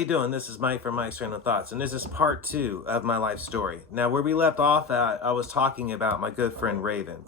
you doing? This is Mike from Mike's Random Thoughts, and this is part 2 of my life story. Now, where we left off at, I was talking about my good friend Raven,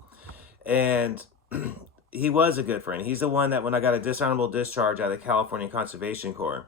and he was a good friend. He's the one that when I got a dishonorable discharge out of the California Conservation Corps,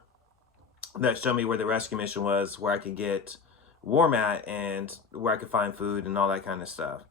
that showed me where the rescue mission was, where I could get warm at, and where I could find food and all that kind of stuff.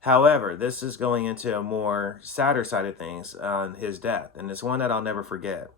However, this is going into a more sadder side of things on his death, and it's one that I'll never forget.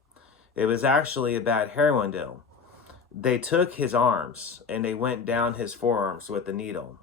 It was actually a bad heroin deal. They took his arms and they went down his forearms with the needle.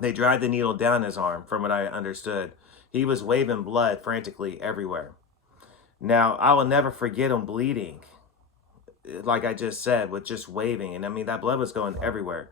They dragged the needle down his arm, from what I understood. He was waving blood frantically everywhere. Now, I will never forget him bleeding, like I just said, with just waving. And I mean, that blood was going everywhere.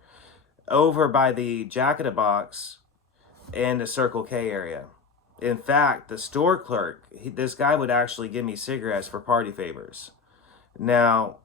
Over by the Jack in the Box and the Circle K area. In fact, the store clerk, this guy would actually give me cigarettes for party favors. Now,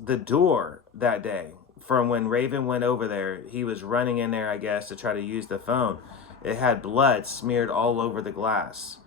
the door that day, from when Raven went over there, he was running in there, I guess, to try to use the phone. It had blood smeared all over the glass.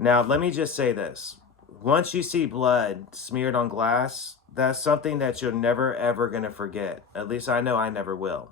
Now, let me just say this. Once you see blood smeared on glass, that's something that you're never, ever going to forget. At least I know I never will.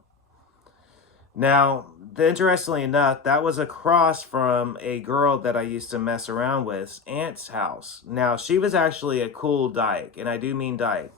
Now, interestingly enough, that was across from a girl that I used to mess around with, Aunt's house. Now, she was actually a cool dyke, and I do mean dyke.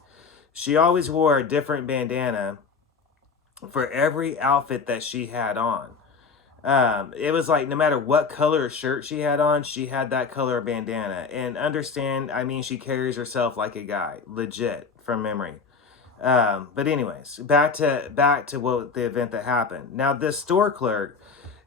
She always wore a different bandana for every outfit that she had on. It was like no matter what color shirt she had on, she had that color bandana. And understand, I mean, she carries herself like a guy, legit, from memory. But anyways, back to what the event that happened. Now, this store clerk,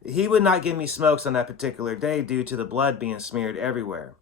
he would not give me smokes on that particular day due to the blood being smeared everywhere.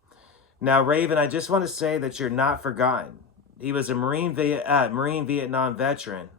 Now, Raven, I just want to say that you're not forgotten. He was a Marine Vietnam veteran,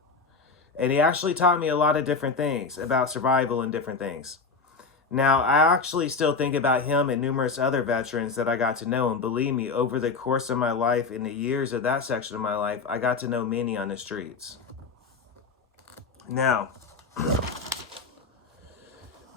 and he actually taught me a lot of different things about survival and different things. Now, I actually still think about him and numerous other veterans that I got to know, and believe me, over the course of my life, in the years of that section of my life, I got to know many on the streets. Now,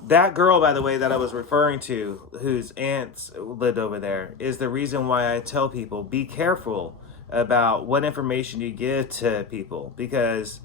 that girl, by the way, that I was referring to, whose aunts lived over there, is the reason why I tell people, be careful about what information you give to people, because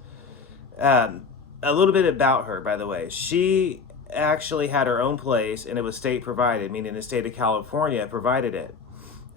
a little bit about her, by the way. She actually had her own place, and it was state provided, meaning the state of California provided it.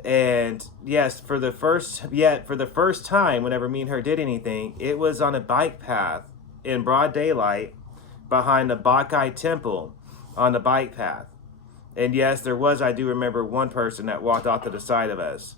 And yes, for the first time, whenever me and her did anything, it was on a bike path in broad daylight behind the Bacchae temple on the bike path. And yes, there was, I do remember, one person that walked off to the side of us.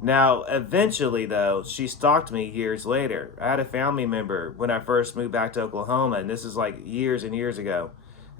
Now, eventually, though, she stalked me years later. I had a family member when I first moved back to Oklahoma, and this is like years and years ago,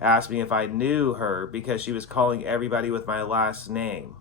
asked me if I knew her because she was calling everybody with my last name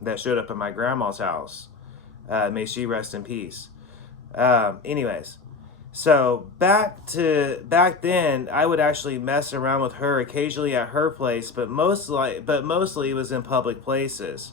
that showed up at my grandma's house. May she rest in peace. Anyways, so back then, I would actually mess around with her occasionally at her place, but mostly it was in public places.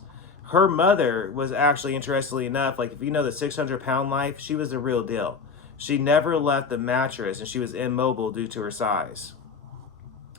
Her mother was actually, interestingly enough, like if you know the 600-pound life, she was the real deal. She never left the mattress, and she was immobile due to her size.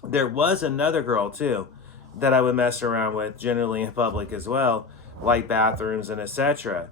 There was another girl, too, that I would mess around with, generally in public as well, like bathrooms and etc.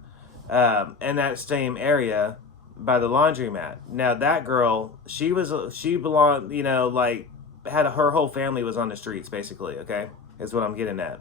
In that same area by the laundromat. Now, that girl, she belonged, like, her whole family was on the streets, basically, okay? Is what I'm getting at.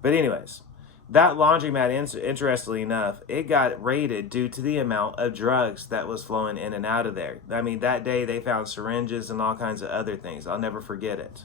But anyways, that laundromat, interestingly enough, it got raided due to the amount of drugs that was flowing in and out of there. I mean, that day they found syringes and all kinds of other things. I'll never forget it.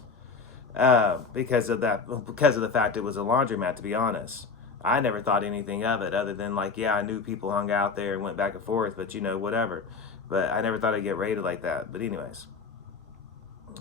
Because of the fact it was a laundromat, to be honest. I never thought anything of it other than like, yeah, I knew people hung out there and went back and forth, but whatever. But I never thought I'd get raided like that. But anyways.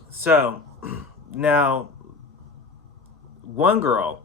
So, now, one girl,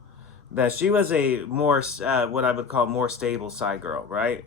that she was a more, what I would call more stable side girl, right?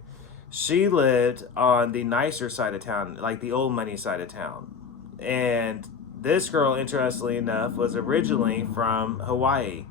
She lived on the nicer side of town, like the old money side of town. And this girl, interestingly enough, was originally from Hawaii,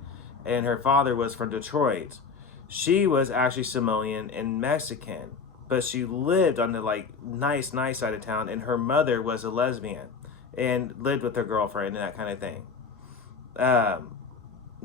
and her father was from Detroit. She was actually Samoan and Mexican, but she lived on the like nice side of town, and her mother was a lesbian and lived with her girlfriend and that kind of thing.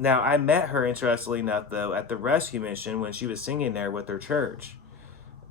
Now, I met her, interestingly enough, though, at the rescue mission when she was singing there with her church.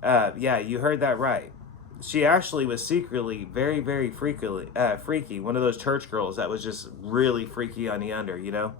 Yeah, you heard that right. She actually was secretly very, very freaky. One of those church girls that was just really freaky on the under, you know?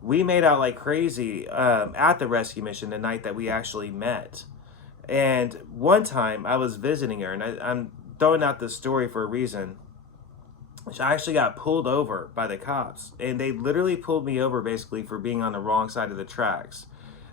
We made out like crazy at the rescue mission the night that we actually met. And one time I was visiting her, and I'm throwing out this story for a reason. She actually got pulled over by the cops, and they literally pulled me over basically for being on the wrong side of the tracks.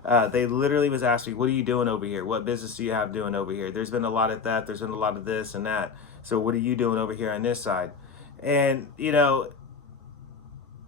They literally was asking me, "What are you doing over here? What business do you have doing over here? There's been a lot of theft. There's been a lot of this and that. So what are you doing over here on this side?" And you know,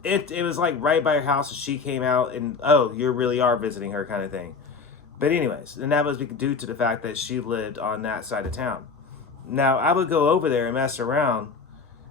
it was like right by her house. And she came out, and oh, you really are visiting her, kind of thing. But anyways, and that was due to the fact that she lived on that side of town. Now I would go over there and mess around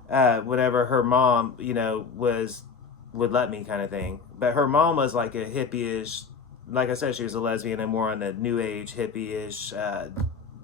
whenever her mom, you know, would let me, kind of thing. But her mom was like a hippie-ish, like I said, she was a lesbian and more on the new age hippie-ish,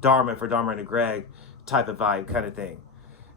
Dharma for Dharma and Greg type of vibe kind of thing.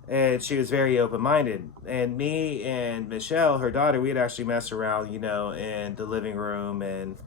And she was very open-minded. And me and Michelle, her daughter, we had actually messed around, you know, in the living room and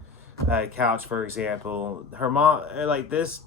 couch, for example. Her mom, like this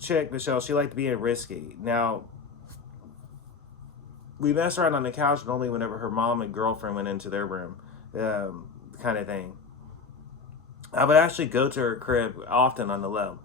chick, Michelle, she liked being risky. Now, we messed around on the couch only whenever her mom and girlfriend went into their room, kind of thing. I would actually go to her crib often on the low.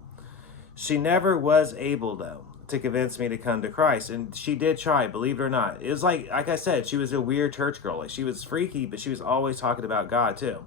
She never was able, though, to convince me to come to Christ. And she did try, believe it or not. It was like I said, she was a weird church girl. Like, she was freaky, but she was always talking about God, too.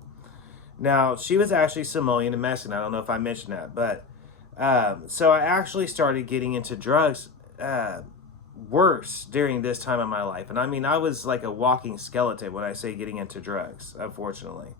Now, she was actually Samoan and Mexican. I don't know if I mentioned that. But, so I actually started getting into drugs worse during this time of my life. And I mean, I was like a walking skeleton when I say getting into drugs, unfortunately.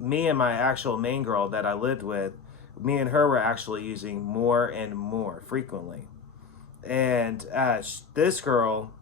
Me and my actual main girl that I lived with, me and her were actually using more and more frequently. And this girl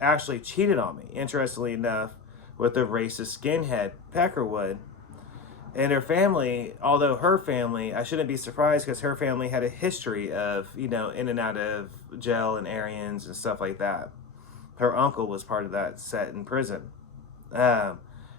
actually cheated on me, interestingly enough, with a racist skinhead, Peckerwood. And her family, although her family, I shouldn't be surprised because her family had a history of, you know, in and out of jail and Aryans and stuff like that. Her uncle was part of that set in prison.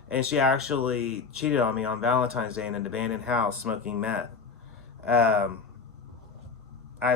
And she actually cheated on me on Valentine's Day in an abandoned house smoking meth. I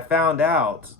found out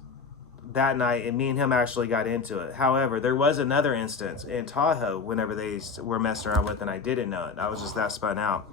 that night, and me and him actually got into it. However, there was another instance in Tahoe whenever they were messing around with, and I didn't know it. I was just that spun out.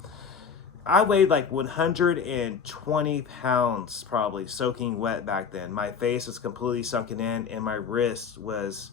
I weighed like 120 pounds, probably, soaking wet back then. My face was completely sunken in, and my wrist was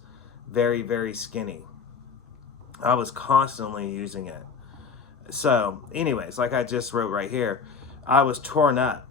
very, very skinny. I was constantly using it. So, anyways, like I just wrote right here, I was torn up,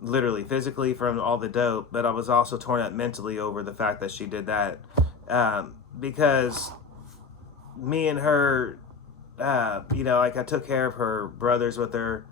literally, physically from all the dope, but I was also torn up mentally over the fact that she did that. Because me and her, you know, like I took care of her brothers with her,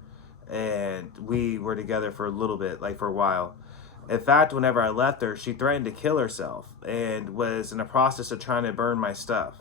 and we were together for a little bit, like for a while. In fact, whenever I left her, she threatened to kill herself and was in the process of trying to burn my stuff.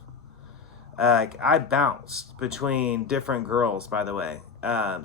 I bounced between different girls, by the way,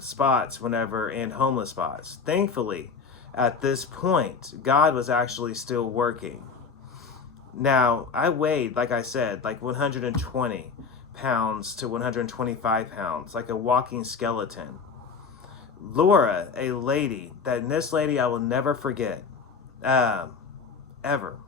spots whenever, and homeless spots. Thankfully, at this point, God was actually still working. Now, I weighed, like I said, like 120 pounds to 125 pounds, like a walking skeleton. Laura, a lady, this lady I will never forget, ever.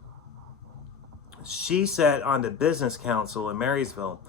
She sat on the business council in Marysville.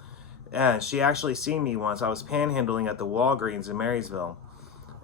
And she actually seen me once. I was panhandling at the Walgreens in Marysville.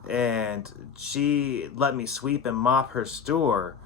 And she let me sweep and mop her store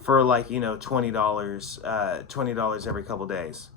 for like, you know, $20 every couple days.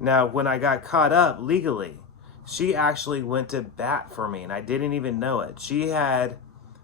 Now, when I got caught up legally, she actually went to bat for me, and I didn't even know it. She had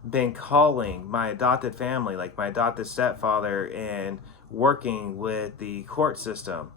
been calling my adopted family, like my adopted stepfather, and working with the court system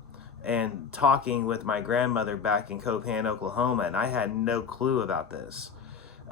and talking with my grandmother back in Copan, Oklahoma, and I had no clue about this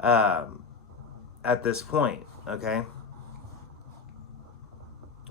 at this point, okay?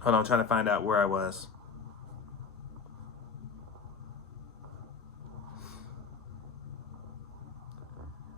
Hold on, I'm trying to find out where I was.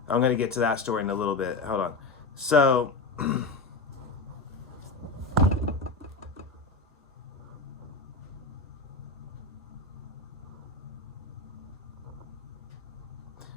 I'm going to get to that story in a little bit. Hold on. So,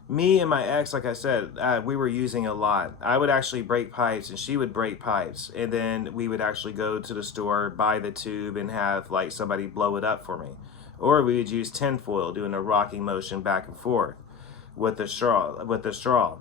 Me and my ex, like I said, we were using a lot. I would actually break pipes and she would break pipes. And then we would actually go to the store, buy the tube, and have like somebody blow it up for me. Or we would use tinfoil, doing a rocking motion back and forth with the straw.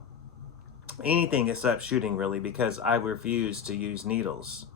Anything except shooting, really, because I refuse to use needles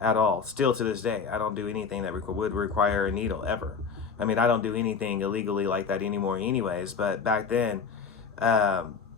at all. Still to this day, I don't do anything that would require a needle ever. I mean, I don't do anything illegally like that anymore anyways, but back then,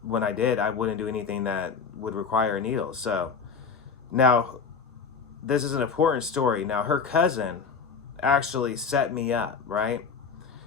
when I did, I wouldn't do anything that would require a needle. So now, this is an important story. Now, her cousin actually set me up, right?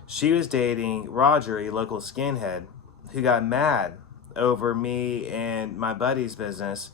She was dating Roger, a local skinhead, who got mad over me and my buddy's business.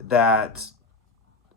Hold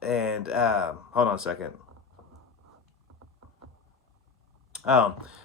on a second.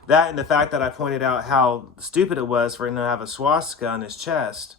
That and the fact that I pointed out how stupid it was for him to have a swastika on his chest,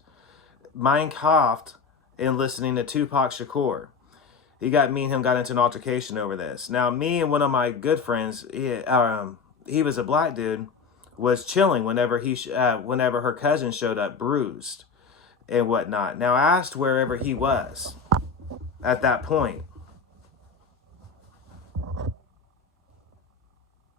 Mein Kampf, and listening to Tupac Shakur. Me and him got into an altercation over this. Now, me and one of my good friends, he was a black dude, was chilling whenever whenever her cousin showed up bruised and whatnot. Now, I asked wherever he was at that point.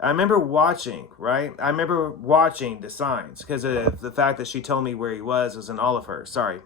I remember watching, right? I remember watching the signs because of the fact that she told me where he was in Oliver. Sorry.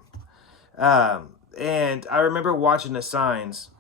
And I remember watching the signs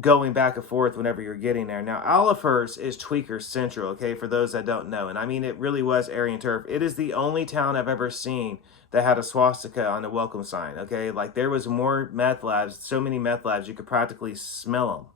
going back and forth whenever you're getting there. Now, Olivehurst is Tweaker Central, okay, for those that don't know. And I mean, it really was Aryan turf. It is the only town I've ever seen that had a swastika on the welcome sign, okay? Like, there was more meth labs, so many meth labs, you could practically smell them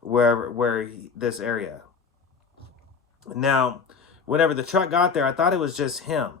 where this area. Now, whenever the truck got there, I thought it was just him.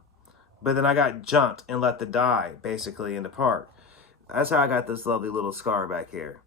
But then I got jumped and left to die, basically, in the park. That's how I got this lovely little scar back here.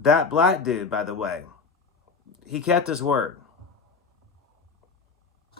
That black dude, by the way, he kept his word.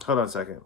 Hold on a second.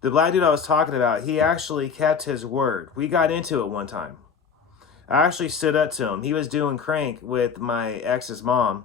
The black dude I was talking about, he actually kept his word. We got into it one time. I actually stood up to him. He was doing crank with my ex's mom.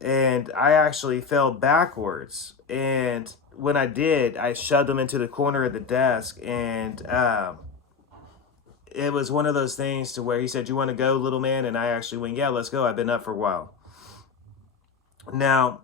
And I actually fell backwards. And when I did, I shoved him into the corner of the desk. And it was one of those things to where he said, "You want to go, little man?" And I actually went, "Yeah, let's go. I've been up for a while." Now,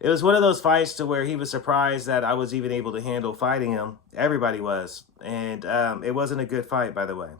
it was one of those fights to where he was surprised that I was even able to handle fighting him. Everybody was. And it wasn't a good fight, by the way.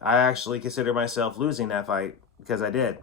I actually consider myself losing that fight because I did.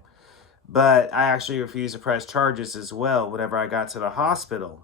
But I actually refused to press charges as well whenever I got to the hospital.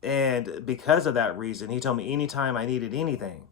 And because of that reason, he told me anytime I needed anything,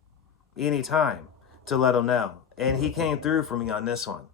anytime, to let him know. And he came through for me on this one.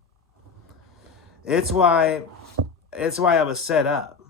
It's why I was set up.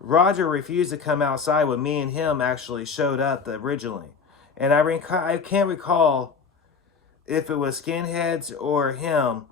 Roger refused to come outside when me and him actually showed up originally. And I can't recall if it was skinheads or him,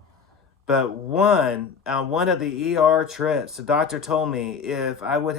but on one of the ER trips, the doctor told me if they would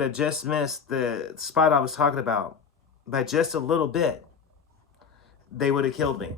have just missed the spot I was talking about by just a little bit, they would have killed me.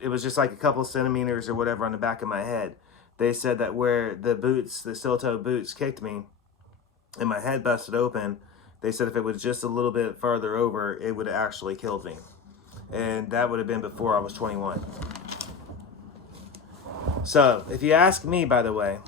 It was just like a couple centimeters or whatever on the back of my head. They said that where the steel-toe boots kicked me and my head busted open, they said if it was just a little bit farther over, it would have actually killed me. And that would have been before I was 21. So, if you ask me, by the way,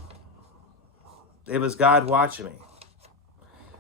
it was God watching me.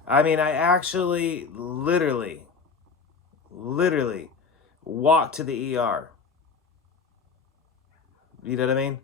I mean, I actually literally walked to the ER. You know what I mean?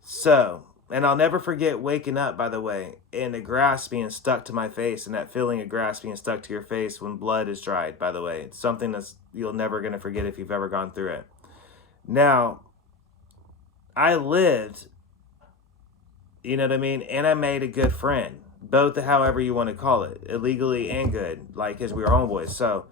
So, and I'll never forget waking up, by the way, and the grass being stuck to my face, and that feeling of grass being stuck to your face when blood is dried, by the way. It's something you'll never going to forget if you've ever gone through it. Now, I lived, you know what I mean? And I made a good friend, both however you want to call it, illegally and good, like, because we were homeboys. So,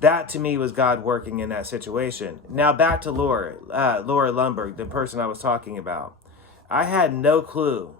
that to me was God working in that situation. Now, back to Laura Lundberg, the person I was talking about. I had no clue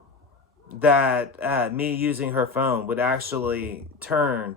that me using her phone would actually turn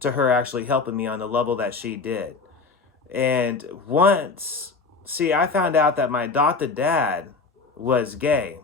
to her actually helping me on the level that she did. And I found out that my adopted dad was gay.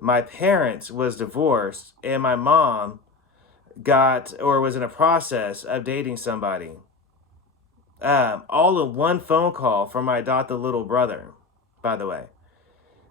My parents was divorced, and my mom got or was in a process of dating somebody. All in one phone call from my adopted little brother, by the way.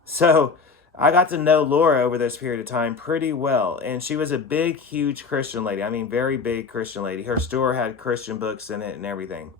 So I got to know Laura over this period of time pretty well. And she was a big, huge Christian lady. I mean, very big Christian lady. Her store had Christian books in it and everything.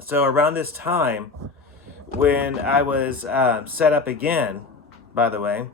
So around this time, when I was set up again, by the way,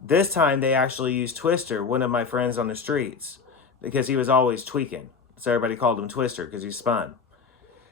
this time they actually used Twister, one of my friends on the streets, because he was always tweaking. So everybody called him Twister because he spun.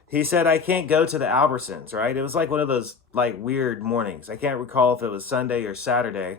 He said, I can't go to the Albertsons, right? It was like one of those like weird mornings. I can't recall if it was Sunday or Saturday,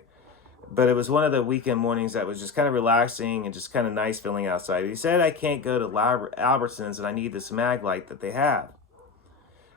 but it was one of the weekend mornings that was just kind of relaxing and just kind of nice feeling outside. He said, I can't go to Albertsons and I need this mag light that they have.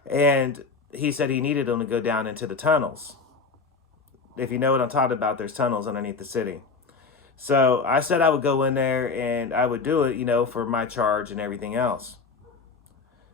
And he said he needed them to go down into the tunnels. If you know what I'm talking about, there's tunnels underneath the city. So I said I would go in there and I would do it, you know, for my charge and everything else.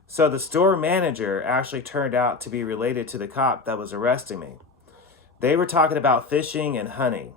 So the store manager actually turned out to be related to the cop that was arresting me. They were talking about fishing and hunting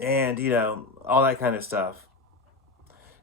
and, you know, all that kind of stuff.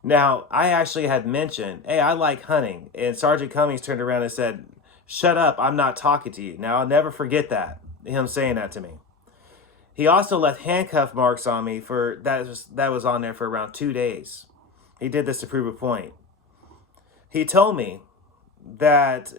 Now, I actually had mentioned, hey, I like hunting. And Sergeant Cummings turned around and said, shut up, I'm not talking to you. Now, I'll never forget that, him saying that to me. He also left handcuff marks on me for that was on there for around 2 days. He did this to prove a point. He told me that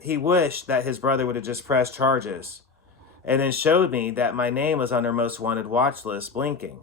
he wished that his brother would have just pressed charges and then showed me that my name was on their most wanted watch list blinking.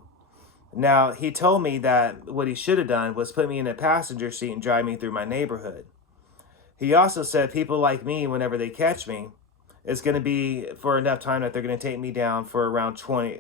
Now, he told me that what he should have done was put me in a passenger seat and drive me through my neighborhood. He also said people like me, whenever they catch me, it's going to be for enough time that they're going to take me down for around 20,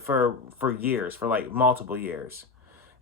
for years, for like multiple years.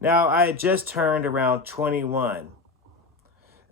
Now, I had just turned around 21.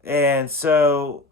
And so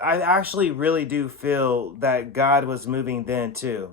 I actually really do feel that God was moving then too.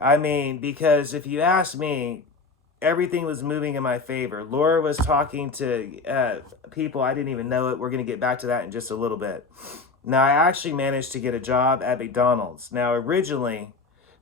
I mean, because if you ask me, everything was moving in my favor. Laura was talking to people I didn't even know it. We're going to get back to that in just a little bit. Now, I actually managed to get a job at McDonald's. Now, originally,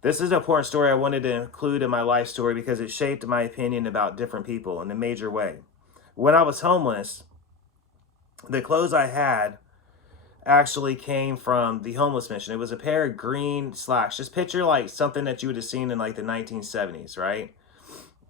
this is an important story I wanted to include in my life story because it shaped my opinion about different people in a major way. When I was homeless, the clothes I had actually came from the homeless mission. It was a pair of green slacks. Just picture like something that you would have seen in like the 1970s, right?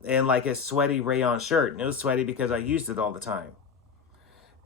And like a sweaty rayon shirt. And it was sweaty because I used it all the time.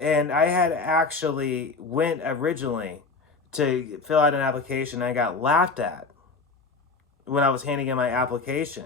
And I had actually went originally to fill out an application. And I got laughed at when I was handing in my application.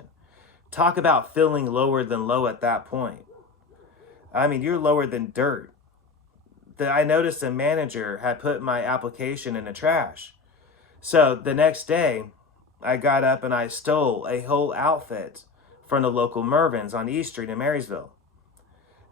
Talk about feeling lower than low at that point. I mean, you're lower than dirt. I noticed the manager had put my application in the trash. So the next day, I got up and I stole a whole outfit from the local Mervyn's on East Street in Marysville.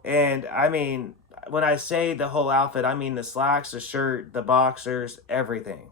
And I mean, when I say the whole outfit, I mean the slacks, the shirt, the boxers, everything.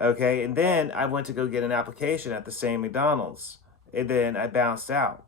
Okay, and then I went to go get an application at the same McDonald's. And then I bounced out.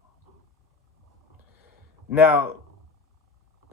Now,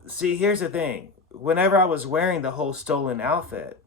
see, here's the thing. Whenever I was wearing the whole stolen outfit,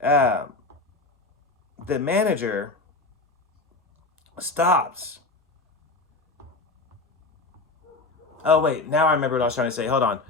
the manager stops. Oh, wait. Now I remember what I was trying to say. Hold on.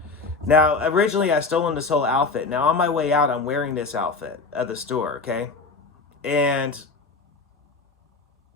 Now, originally I stolen this whole outfit. Now, on my way out, I'm wearing this outfit at the store, okay? And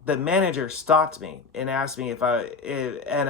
the manager stopped me and asked me and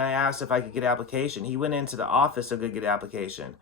I asked if I could get an application. He went into the office to go get an application.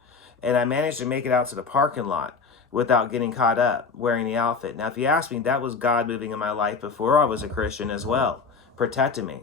And I managed to make it out to the parking lot without getting caught up wearing the outfit. Now, if you ask me, that was God moving in my life before I was a Christian as well, protecting me.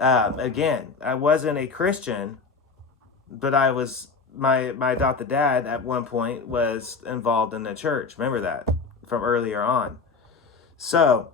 Again, I wasn't a Christian, but I was, my adopted dad at one point was involved in the church. Remember that from earlier on. So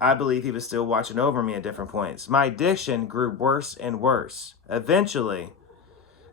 I believe he was still watching over me at different points. My addiction grew worse and worse. Eventually,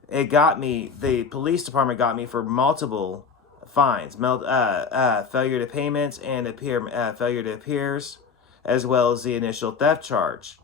it got me, the police department got me for multiple fines, failure to payments and failure to appears, as well as the initial theft charge.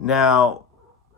Now,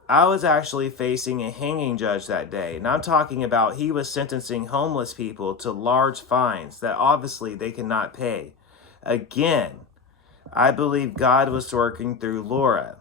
I was actually facing a hanging judge that day, and I'm talking about he was sentencing homeless people to large fines that obviously they cannot pay. Again, I believe God was working through Laura.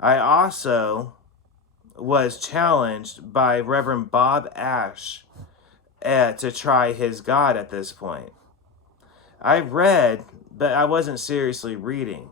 I also was challenged by Reverend Bob Ash to try his God at this point. I read, but I wasn't seriously reading.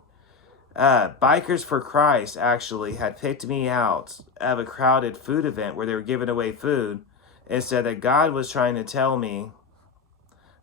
Bikers for Christ actually had picked me out of a crowded food event where they were giving away food and said that God was trying to tell me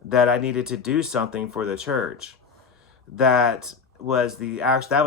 that I needed to do something for the church. That was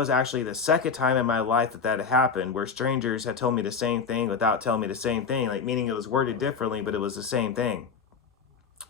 actually the second time in my life that had happened, where strangers had told me the same thing without telling me the same thing, like meaning it was worded differently, but it was the same thing,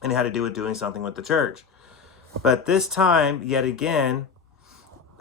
and it had to do with doing something with the church. But this time, yet again,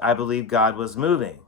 I believe God was moving.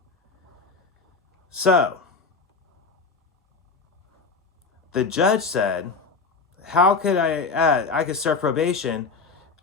So the judge said, "How could I could serve probation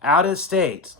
out of state?"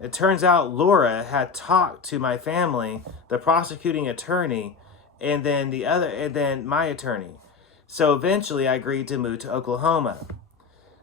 It turns out Laura had talked to my family, the prosecuting attorney, and then my attorney. So eventually I agreed to move to Oklahoma.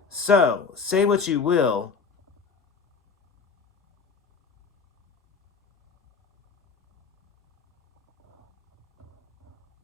So, say what you will.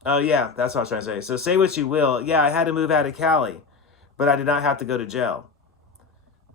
Oh yeah, that's what I was trying to say. So say what you will. Yeah, I had to move out of Cali, but I did not have to go to jail.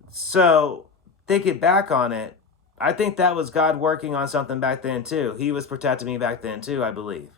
So, thinking back on it, I think that was God working on something back then too. He was protecting me back then too, I believe,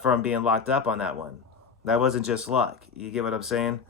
from being locked up on that one. That wasn't just luck. You get what I'm saying?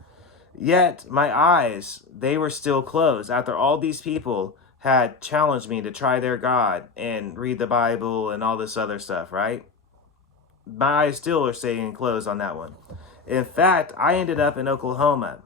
Yet my eyes, they were still closed after all these people had challenged me to try their God and read the Bible and all this other stuff, right? My eyes still are staying closed on that one. In fact, I ended up in Oklahoma.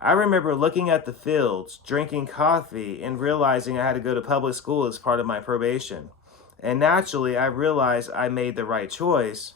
I remember looking at the fields, drinking coffee, and realizing I had to go to public school as part of my probation. And naturally, I realized I made the right choice.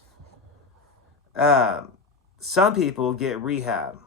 Some people get rehab.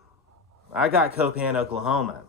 I got Copan, Oklahoma.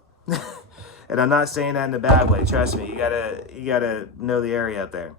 And I'm not saying that in a bad way. Trust me, you gotta know the area up there.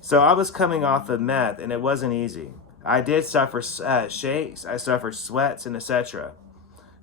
So I was coming off of meth, and it wasn't easy. I did suffer shakes, I suffered sweats, and etc.,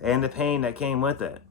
and the pain that came with it.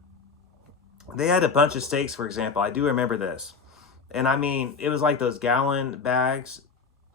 They had a bunch of steaks, for example. I do remember this. And I mean, it was like those gallon bags,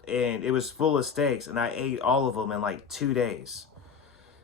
and it was full of steaks, and I ate all of them in like 2 days.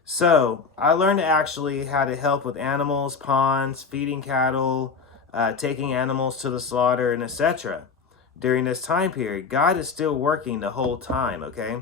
So I learned actually how to help with animals, ponds, feeding cattle, taking animals to the slaughter, and etc. During this time period. God is still working the whole time, okay?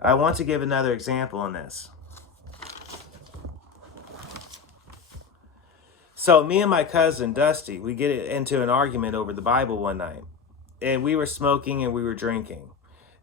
I want to give another example in this. So me and my cousin, Dusty, we get into an argument over the Bible one night. And we were smoking and we were drinking.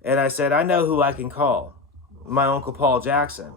And I said, I know who I can call. My Uncle Paul Jackson.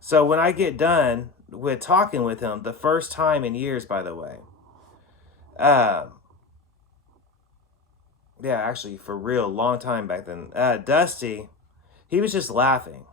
So when I get done with talking with him, the first time in years, by the way, yeah, actually for real, long time back then, Dusty, he was just laughing.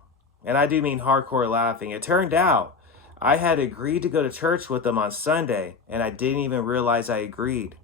And I do mean hardcore laughing. It turned out I had agreed to go to church with him on Sunday, and I didn't even realize I agreed.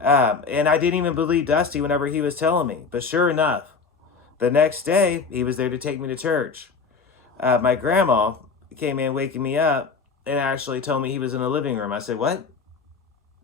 And I didn't even believe Dusty whenever he was telling me. But sure enough, the next day, he was there to take me to church. My grandma came in waking me up and actually told me he was in the living room. I said, what?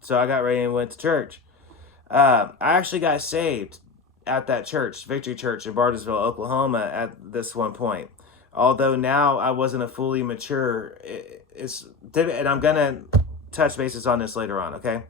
So I got ready and went to church. I actually got saved at that church, Victory Church in Bartlesville, Oklahoma, at this one point. Although now I wasn't a fully mature, and I'm going to touch bases on this later on, okay?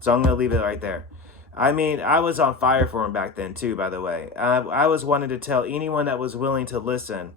So I'm going to leave it right there. I mean, I was on fire for him back then too, by the way. I was wanting to tell anyone that was willing to listen,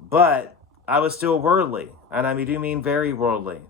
but I was still worldly, and I do mean very worldly.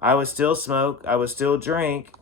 I would still smoke, I would still drink,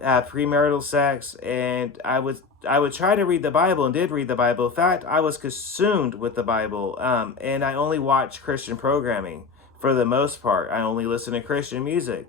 premarital sex, and I would try to read the Bible and did read the Bible. In fact, I was consumed with the Bible, and I only watched Christian programming for the most part. I only listened to Christian music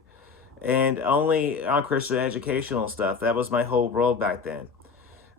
and only on Christian educational stuff. That was my whole world back then.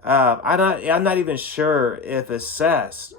I'm not even sure if assessed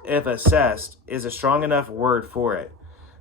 is a strong enough word for it.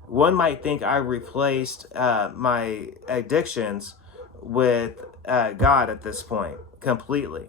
One might think I replaced my addictions with God at this point completely.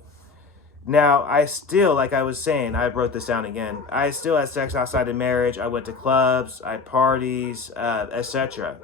Now, I still, like I was saying, I wrote this down again. I still had sex outside of marriage. I went to clubs, I had parties, etc.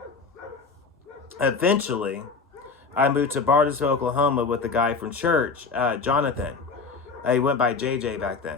Eventually, I moved to Bartlesville, Oklahoma with the guy from church, Jonathan. He went by JJ back then.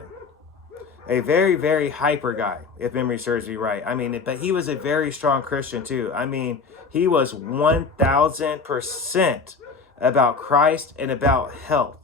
A very, very hyper guy, if memory serves me right. I mean, but he was a very strong Christian too. I mean, he was 1000% about Christ and about health.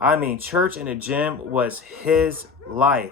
I mean, church and the gym was his life.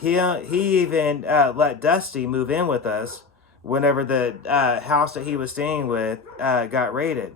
He even let Dusty move in with us whenever the house that he was staying with got raided.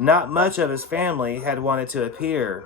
Not much of his family had wanted to appear.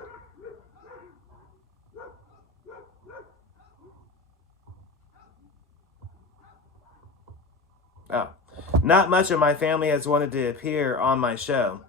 Not much of my family has wanted to appear on my show.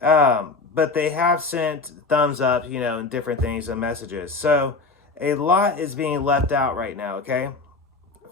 But they have sent thumbs up, and different things and messages. So a lot is being left out right now, okay?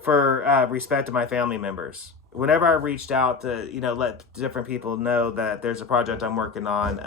For respect to my family members. Whenever I reached out to, let different people know that there's a project I'm working on,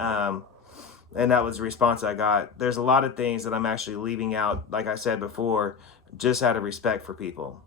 and that was the response I got. There's a lot of things that I'm actually leaving out, like I said before, just out of respect for people.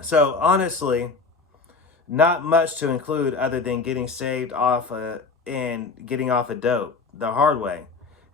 So honestly, not much to include other than getting saved off and getting off of dope the hard way,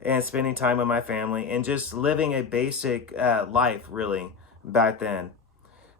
and spending time with my family and just living a basic life, really, back then.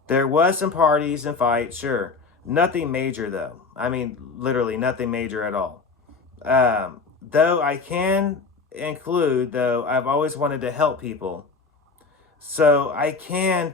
There was some parties and fights, sure. Nothing major, though. I mean, literally nothing major at all. Though I can include, though, I've always wanted to help people. So I can't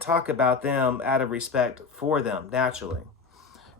talk about them out of respect for them, naturally.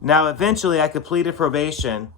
Now, eventually, I completed probation,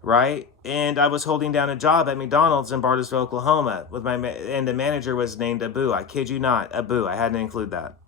right? And I was holding down a job at McDonald's in Bartlesville, Oklahoma, and the manager was named Abu. I kid you not, Abu. I had to include that.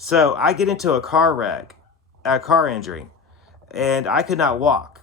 So I get into a car wreck, a car injury, and I could not walk.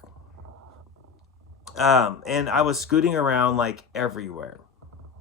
And I was scooting around like everywhere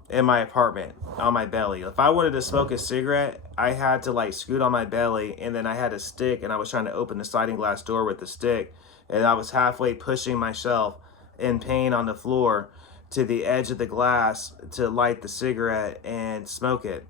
in my apartment on my belly. If I wanted to smoke a cigarette, I had to like scoot on my belly, and then I had a stick, and I was trying to open the sliding glass door with the stick, and I was halfway pushing myself in pain on the floor to the edge of the glass to light the cigarette and smoke it.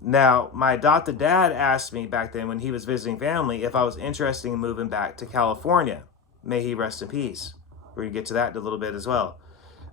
Now, my adopted dad asked me back then when he was visiting family if I was interested in moving back to California. May he rest in peace. We're going to get to that in a little bit as well.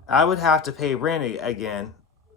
I would have to pay rent again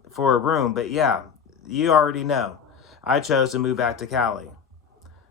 for a room, but yeah, you already know. I chose to move back to Cali.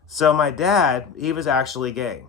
So my dad, he was actually gay.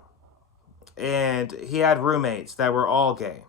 And he had roommates that were all gay.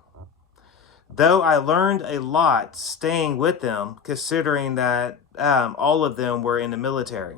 Though I learned a lot staying with them, considering that all of them were in the military.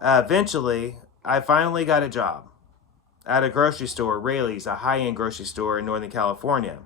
Eventually, I finally got a job at a grocery store, Rayleigh's, a high-end grocery store in Northern California.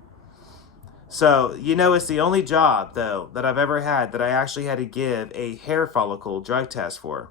So, it's the only job, though, that I've ever had that I actually had to give a hair follicle drug test for.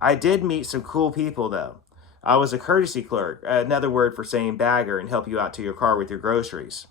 I did meet some cool people, though. I was a courtesy clerk, another word for saying bagger, and help you out to your car with your groceries.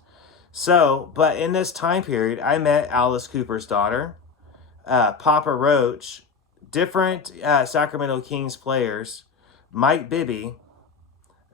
So, but in this time period, I met Alice Cooper's daughter, Papa Roach, different Sacramento Kings players, Mike Bibby.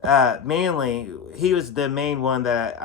Mainly, he was the main one that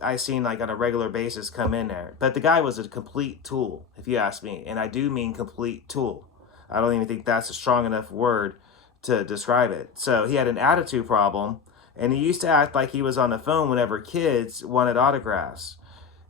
I seen like on a regular basis come in there. But the guy was a complete tool, if you ask me. And I do mean complete tool. I don't even think that's a strong enough word to describe it. So he had an attitude problem. And he used to act like he was on the phone whenever kids wanted autographs.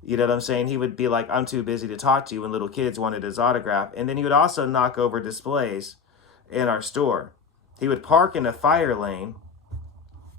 You know what I'm saying? He would be like, I'm too busy to talk to you when little kids wanted his autograph. And then he would also knock over displays in our store. He would park in a fire lane,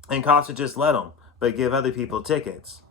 and cops would just let him, but give other people tickets.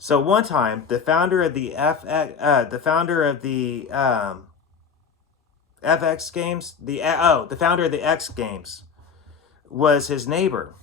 So one time, the founder of the FX Games, the founder of the X Games was his neighbor.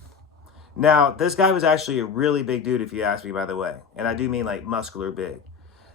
Now, this guy was actually a really big dude, if you ask me, by the way. And I do mean like muscular big.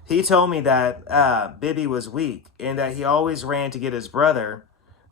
He told me that Bibby was weak and that he always ran to get his brother,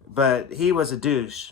but he was a douche,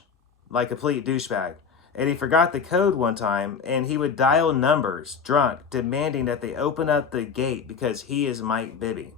like a complete douchebag. And he forgot the code one time, and he would dial numbers, drunk, demanding that they open up the gate because he is Mike Bibby.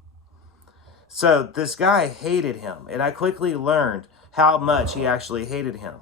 So this guy hated him, and I quickly learned how much he actually hated him.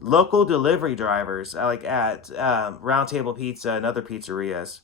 Local delivery drivers, like at Round Table Pizza and other pizzerias,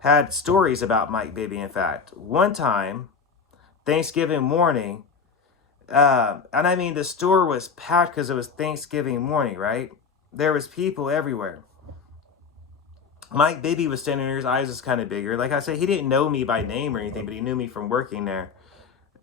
had stories about Mike Bibby, in fact. One time, Thanksgiving morning, and I mean the store was packed because it was Thanksgiving morning, right? There was people everywhere. Mike Bibby was standing there. His eyes was kind of bigger. Like I said, he didn't know me by name or anything, but he knew me from working there.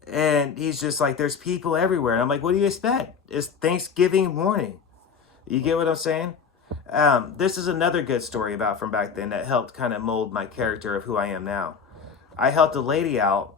And he's just like, there's people everywhere. And I'm like, what do you expect? It's Thanksgiving morning. You get what I'm saying? This is another good story about from back then that helped kind of mold my character of who I am now. I helped a lady out,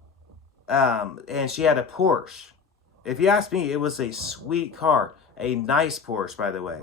and she had a Porsche. If you ask me, it was a sweet car. A nice Porsche, by the way.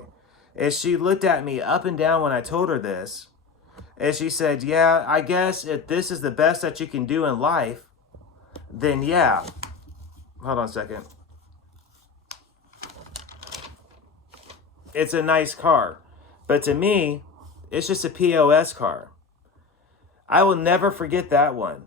And she looked at me up and down when I told her this. And she said, yeah, I guess if this is the best that you can do in life, then yeah. Hold on a second. It's a nice car. But to me, it's just a POS car. I will never forget that one.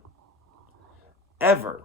Ever.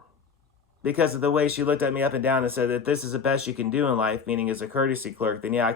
Because of the way she looked at me up and down and said that this is the best you can do in life, meaning as a courtesy clerk, then yeah, I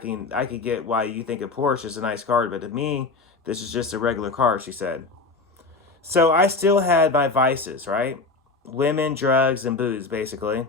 can get why you think a Porsche is a nice car, but to me, this is just a regular car, she said. So I still had my vices, right? Women, drugs, and booze, basically.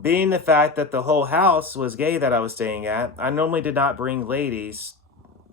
Being the fact that the whole house was gay that I was staying at, I normally did not bring ladies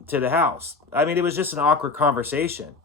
to the house. I mean, it was just an awkward conversation.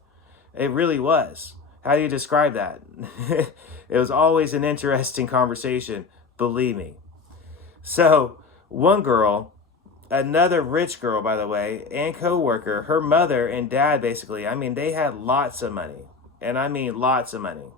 It really was. How do you describe that? It was always an interesting conversation, believe me. So, one girl, another rich girl, by the way, and co-worker, her mother and dad, basically, I mean, they had lots of money. And I mean lots of money.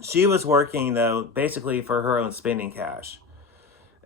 She was working, though, basically for her own spending cash.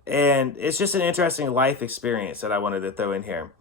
And it's just an interesting life experience that I wanted to throw in here.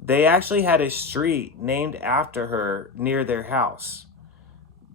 They actually had a street named after her near their house.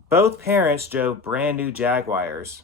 Both parents drove brand new Jaguars,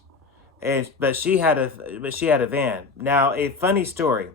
but she had a van. Now, a funny story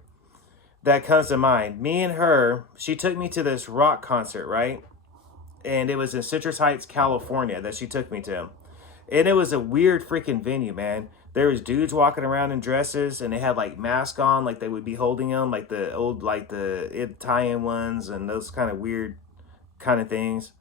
that comes to mind. Me and her, she took me to this rock concert, right? And it was in Citrus Heights, California that she took me to. And it was a weird freaking venue, man. There was dudes walking around in dresses, and they had like masks on, like they would be holding them, like the old, like the Italian ones, and those kind of weird kind of things.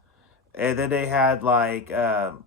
And then they had like, hold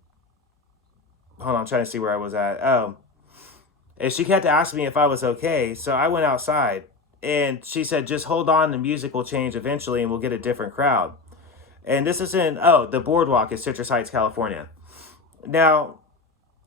on, I'm trying to see where I was at. Oh, and she kept asking me if I was okay, so I went outside, and she said, "Just hold on, the music will change eventually, and we'll get a different crowd." And this is in the Boardwalk in Citrus Heights, California. Now,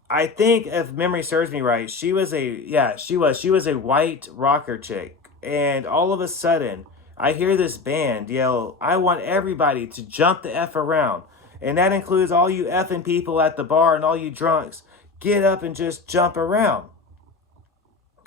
I think if memory serves me right, she was a white rocker chick, and all of a sudden, I hear this band yell, "I want everybody to jump the F around." And that includes all you effing people at the bar and all you drunks. Get up and just jump around.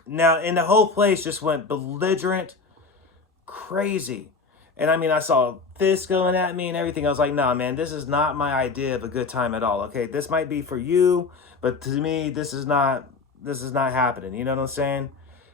Now, and the whole place just went belligerent, crazy. And I mean, I saw fists going at me and everything. I was like, nah, man, this is not my idea of a good time at all. Okay, this might be for you, but to me, this is not happening. You know what I'm saying?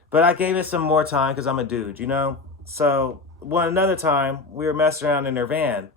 But I gave it some more time because I'm a dude, you know? So, another time, we were messing around in their van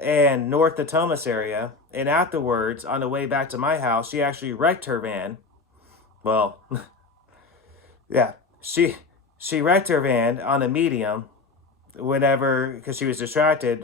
in North Thomas area, and afterwards, on the way back to my house, she actually wrecked her van. Well, yeah, she wrecked her van on a medium whenever, because she was distracted,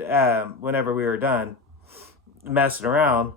whenever we were done messing around,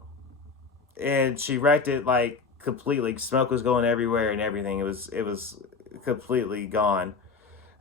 and she wrecked it like completely. Smoke was going everywhere and everything. It was completely gone.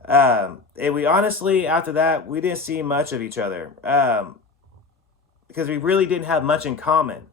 And we honestly, after that, we didn't see much of each other. Because we really didn't have much in common.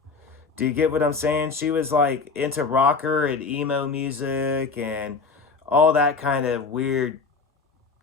Do you get what I'm saying? She was like into rocker and emo music and all that kind of weird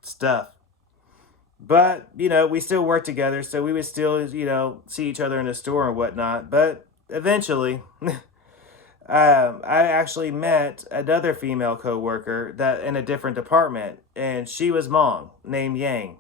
stuff. But, you know, we still worked together, so we would still, you know, see each other in the store and whatnot. But eventually, I actually met another female coworker that in a different department, and she was Hmong, named Yang,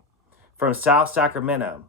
from South Sacramento.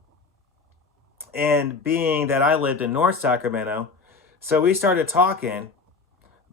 And being that I lived in North Sacramento, so we started talking.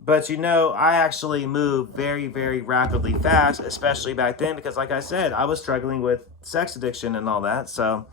But you know, I actually moved very, very rapidly fast, especially back then, because like I said, I was struggling with sex addiction and all that. So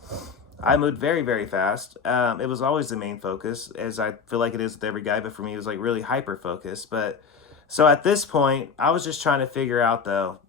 I moved very, very fast. It was always the main focus, as I feel like it is with every guy, but for me, it was like really hyper focused. But so at this point, I was just trying to figure out, though,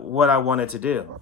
what I wanted to do.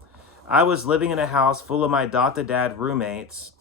I was living in a house full of my adopted dad roommates.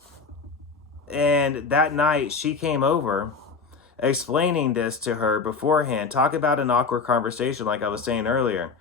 And that night, she came over, explaining this to her beforehand. Talk about an awkward conversation, like I was saying earlier.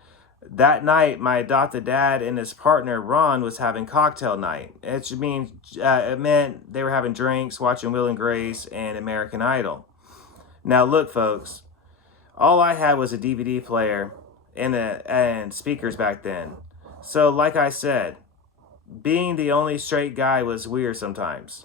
That night, my adopted dad and his partner, Ron, was having cocktail night. It meant they were having drinks, watching Will and Grace and American Idol. Now, look, folks, all I had was a DVD player and speakers back then. So, like I said, being the only straight guy was weird sometimes.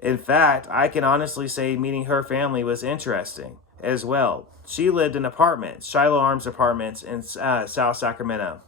In fact, I can honestly say meeting her family was interesting as well. She lived in apartments, Shiloh Arms Apartments in South Sacramento,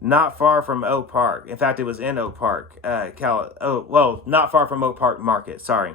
not far from Oak Park. In fact, it was in Oak Park, not far from Oak Park Market. Sorry,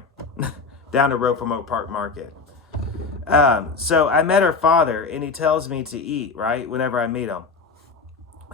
down the road from Oak Park Market. So I met her father, and he tells me to eat, right, whenever I meet him.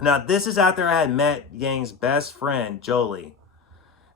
Now, this is after I had met Yang's best friend, Jolie.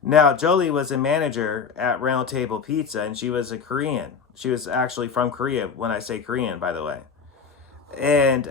Now, Jolie was a manager at Round Table Pizza, and she was a Korean. She was actually from Korea, when I say Korean, by the way. And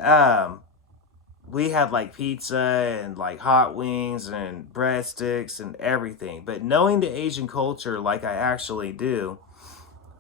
we had like pizza and like hot wings and breadsticks and everything. But knowing the Asian culture like I actually do,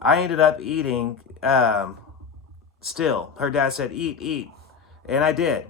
I ended up eating still. Her dad said, eat, eat. And I did.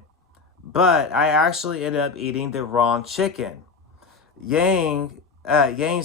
But I actually ended up eating the wrong chicken. Yang's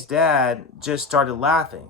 dad just started laughing.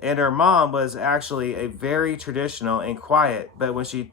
And her mom was actually a very traditional and quiet, but when she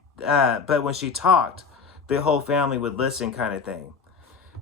talked, the whole family would listen kind of thing.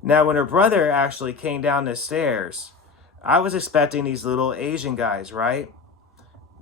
Now, when her brother actually came down the stairs, I was expecting these little Asian guys, right?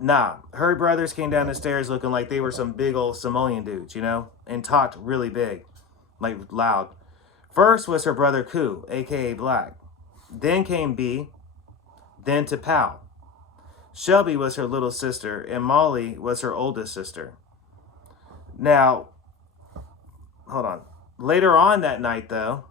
Nah, her brothers came down the stairs looking like they were some big old Samoan dudes, you know, and talked really big, like loud. First was her brother Ku, aka Black. Then came B, then to Pal. Shelby was her little sister, and Molly was her oldest sister. Now, hold on. Later on that night, though,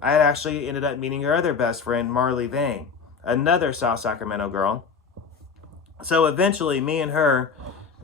I had actually ended up meeting her other best friend, Marley Vane, another South Sacramento girl. So eventually, me and her,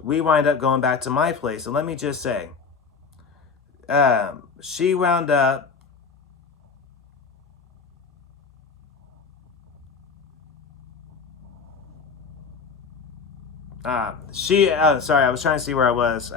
we wind up going back to my place. And let me just say, she wound up sorry, I was trying to see where I was.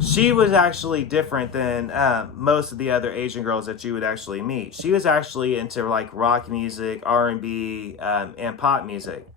She was actually different than most of the other Asian girls that you would actually meet. She was actually into like rock music, R&B, and pop music.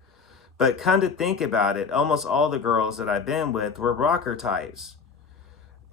But come to think about it, almost all the girls that I've been with were rocker types.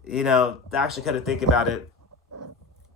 You know, actually kind of think about it,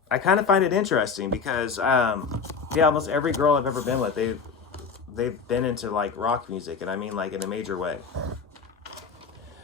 I kind of find it interesting because, almost every girl I've ever been with, they've been into like rock music, and I mean like in a major way.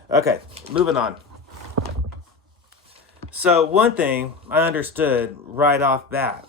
Okay, moving on. So one thing I understood right off bat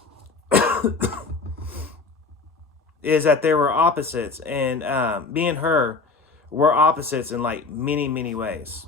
is that there were opposites, and me and her were opposites in like many, many ways.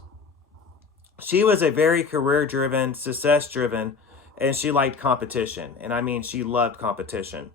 She was a very career-driven, success-driven, and she liked competition. And I mean, she loved competition.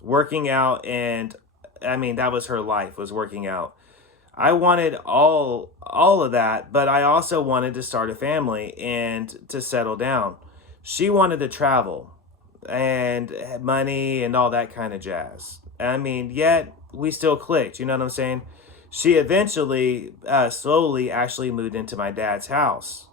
Working out, and I mean, that was her life, was working out. I wanted all of that, but I also wanted to start a family and to settle down. She wanted to travel and money and all that kind of jazz. I mean, yet we still clicked, you know what I'm saying? She eventually, slowly actually moved into my dad's house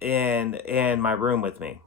and my room with me.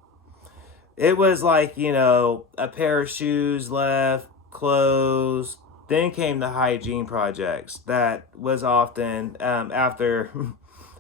It was like, you know, a pair of shoes left, clothes. Then came the hygiene projects. That was often after,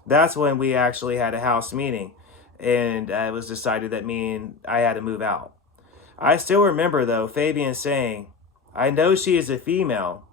that's when we actually had a house meeting. And it was decided that I had to move out. I still remember, though, Fabian saying, I know she is a female,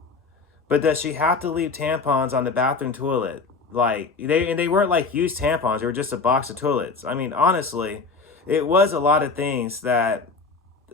but does she have to leave tampons on the bathroom toilet? Like, they weren't like used tampons, they were just a box of toilets. I mean, honestly, it was a lot of things that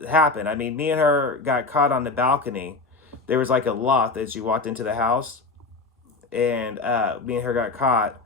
happened. I mean, me and her got caught on the balcony. There was like a loft as you walked into the house, and me and her got caught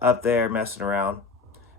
up there messing around.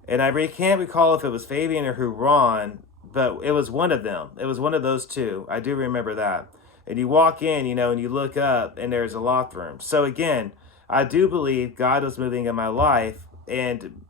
And I really can't recall if it was Fabian or Ron, but it was one of them. It was one of those two. I do remember that. And you walk in, you know, and you look up, and there's a loft room. So again, I do believe God was moving in my life, and,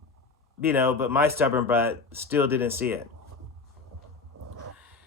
you know, but my stubborn butt still didn't see it.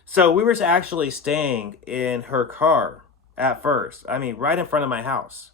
So we were actually staying in her car at first. I mean, right in front of my house.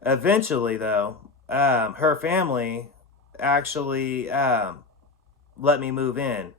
Eventually, though, her family actually let me move in.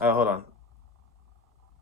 Oh, hold on.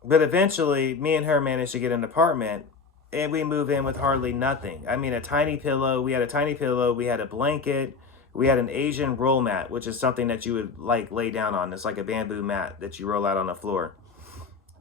But eventually, me and her managed to get an apartment, and we move in with hardly nothing. I mean, a tiny pillow. We had a tiny pillow. We had a blanket. We had an Asian roll mat, which is something that you would like lay down on. It's like a bamboo mat that you roll out on the floor,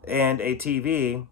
and a TV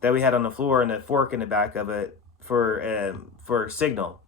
that we had on the floor, and a fork in the back of it for signal.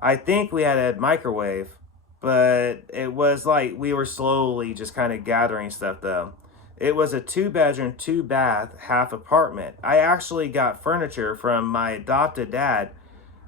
I think we had a microwave, but it was like we were slowly just kind of gathering stuff though. It was a 2 bedroom, 2 bath, half apartment. I actually got furniture from my adopted dad,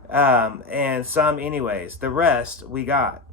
and some anyways. The rest we got.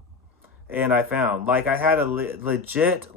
And I found, like, I had a legit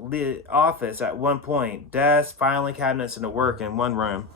office at one point, desk, filing cabinets, and a work in one room.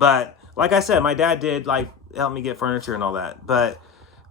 But like I said, my dad did like help me get furniture and all that. But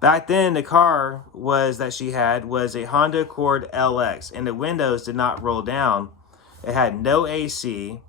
back then, the car was that she had was a Honda Accord LX, and the windows did not roll down. It had no AC,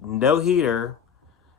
no heater.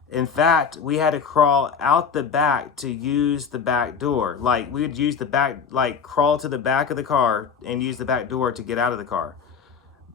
In fact, we had to crawl out the back to use the back door. Like, we would use the back, like, crawl to the back of the car and use the back door to get out of the car.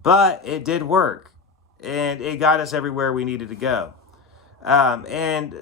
But it did work, and it got us everywhere we needed to go. And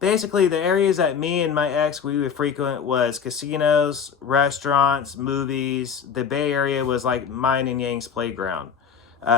basically, the areas that me and my ex, we would frequent was casinos, restaurants, movies. The Bay Area was like mine and Yang's playground.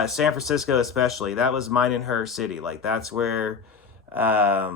San Francisco especially, that was mine and her city. Like, that's where I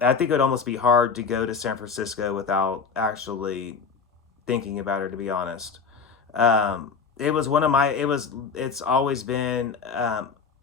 think it would almost be hard to go to San Francisco without actually thinking about her, to be honest. It was one of my, it's always been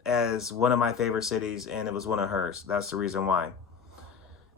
as one of my favorite cities, and it was one of hers. That's the reason why.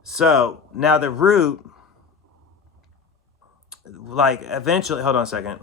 So now the route, like, eventually, hold on a second.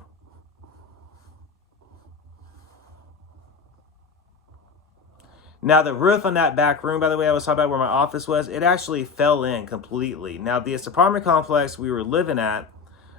Now, the roof on that back room, by the way, I was talking about where my office was, it actually fell in completely. Now, this apartment complex we were living at,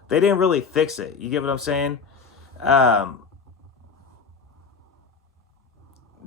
they didn't really fix it. You get what I'm saying?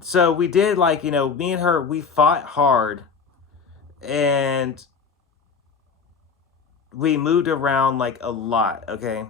So we did, like, you know, me and her, we fought hard, and we moved around, like, a lot, okay?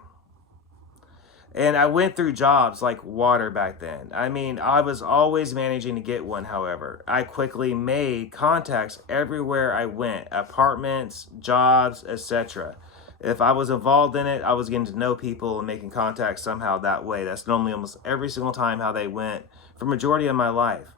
And I went through jobs like water back then. I mean, I was always managing to get one, however. I quickly made contacts everywhere I went. Apartments, jobs, etc. If I was involved in it, I was getting to know people and making contacts somehow that way. That's normally almost every single time how they went for majority of my life.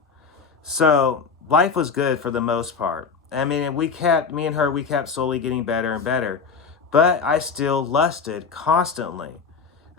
So life was good for the most part. I mean, me and her, we kept slowly getting better and better. But I still lusted constantly.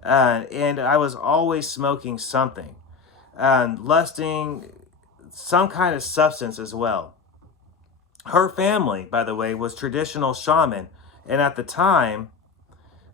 And I was always smoking something, lusting some kind of substance as well. Her family, by the way, was traditional shaman, and at the time,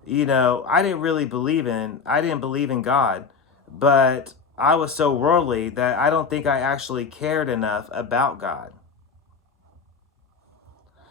you know, I didn't believe in God, but I was so worldly that I don't think I actually cared enough about God.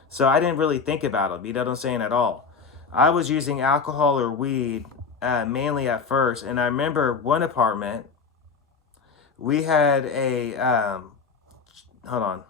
So I didn't really think about him, you know what I'm saying, at all. I was using alcohol or weed mainly at first. And I remember one apartment, we had hold on.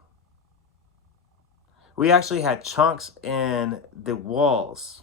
We actually had chunks in the walls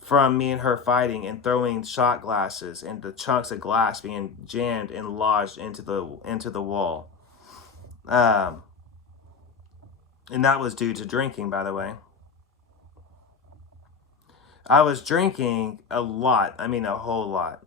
from me and her fighting and throwing shot glasses and the chunks of glass being jammed and lodged into the wall. And that was due to drinking, by the way. I was drinking a lot. I mean, a whole lot.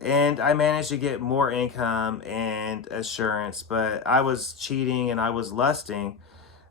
And I managed to get more income and assurance, but I was cheating and I was lusting.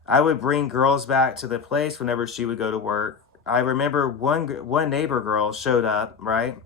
I would bring girls back to the place whenever she would go to work. I remember one neighbor girl showed up, right?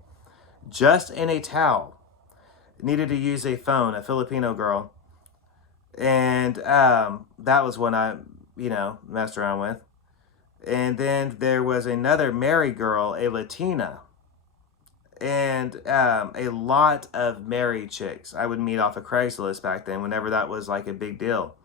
Just in a towel. Needed to use a phone, a Filipino girl. And that was one I, you know, messed around with. And then there was another married girl, a Latina, and a lot of married chicks I would meet off of Craigslist back then whenever that was like a big deal.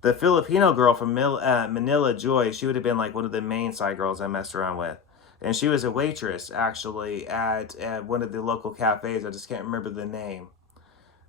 The Filipino girl from Manila Joy, she would have been like one of the main side girls I messed around with. And she was a waitress, actually, at one of the local cafes. I just can't remember the name.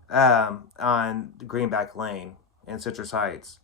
On Greenback Lane in Citrus Heights.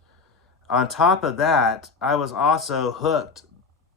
On top of that, I was also hooked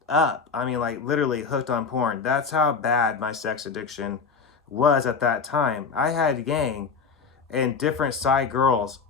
up. I mean, like literally hooked on porn. That's how bad my sex addiction was at that time. I had Yang and different side girls,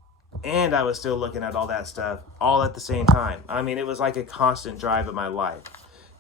and I was still looking at all that stuff all at the same time. I mean, it was like a constant drive of my life,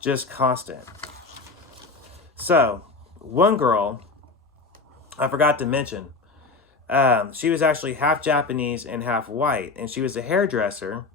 just constant. So, one girl, I forgot to mention, she was actually half Japanese and half white, and she was a hairdresser.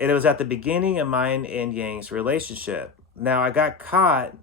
And it was at the beginning of mine and Yang's relationship. Now, I got caught.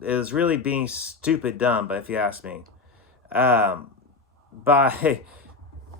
It was really being stupid dumb, but if you ask me, by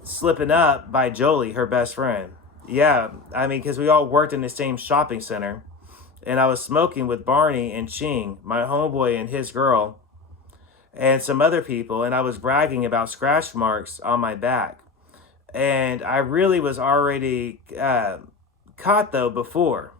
slipping up by Jolie, her best friend. Yeah, I mean, because we all worked in the same shopping center, and I was smoking with Barney and Ching, my homeboy and his girl, and some other people, and I was bragging about scratch marks on my back. And I really was already caught, though, before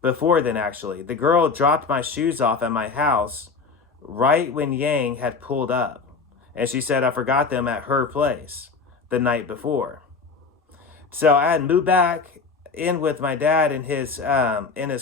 then, actually. The girl dropped my shoes off at my house right when Yang had pulled up, and she said I forgot them at her place the night before. So I had moved back in with my dad in his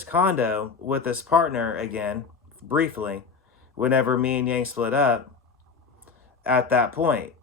condo with his partner again, briefly, whenever me and Yang split up at that point.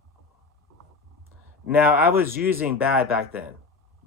Now, I was using bad back then,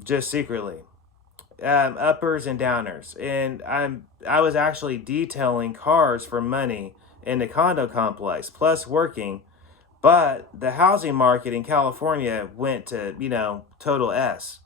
just secretly. Uppers and downers. And I was actually detailing cars for money in the condo complex, plus working. But the housing market in California went to, total S.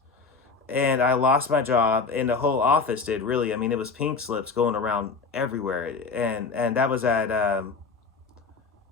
And I lost my job, and the whole office did, really. I mean, it was pink slips going around everywhere. And that was at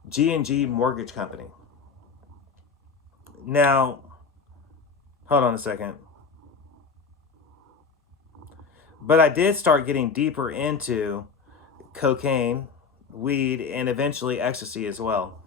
G&G Mortgage Company. Now, hold on a second. But I did start getting deeper into cocaine, weed, and eventually ecstasy as well.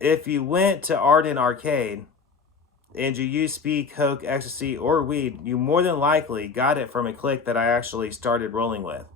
If you went to Arden Arcade and you used speed, coke, ecstasy, or weed, you more than likely got it from a clique that I actually started rolling with.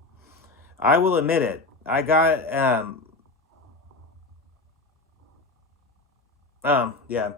I will admit it. I got, yeah.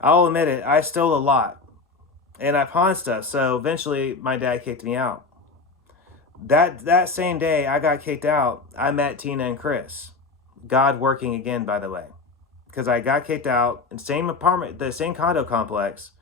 I'll admit it. I stole a lot. And I pawned stuff. So eventually my dad kicked me out. That same day I got kicked out, I met Tina and Chris. God working again, by the way. Because I got kicked out in the same apartment, the same condo complex.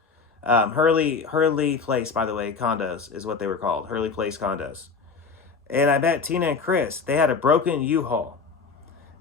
Hurley Place, by the way, condos is what they were called. Hurley Place condos. And I met Tina and Chris. They had a broken U-Haul.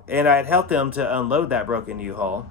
And I had helped them to unload that broken U-Haul.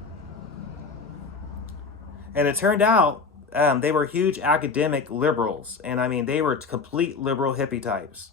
And it turned out they were huge academic liberals. And I mean, they were complete liberal hippie types.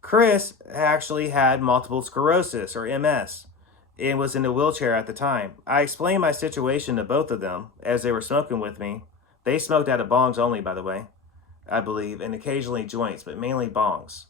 Chris actually had multiple sclerosis, or MS, and was in a wheelchair at the time. I explained my situation to both of them as they were smoking with me. They smoked out of bongs only, by the way, I believe, and occasionally joints, but mainly bongs.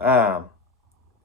And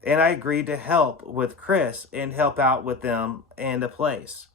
I agreed to help with Chris and help out with them and the place.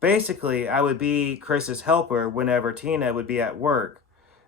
Basically, I would be Chris's helper whenever Tina would be at work.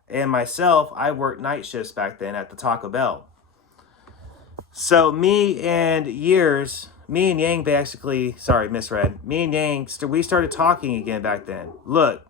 And myself, I worked night shifts back then at the Taco Bell. So me and Yang basically, sorry, misread. Me and Yang, we started talking again back then. Look,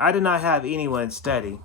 I did not have anyone steady.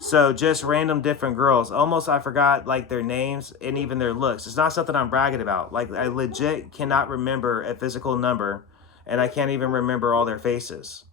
So just random different girls. Almost I forgot like their names and even their looks. It's not something I'm bragging about. Like I legit cannot remember a physical number, and I can't even remember all their faces.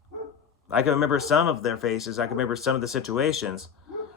I can remember some of their faces. I can remember some of the situations,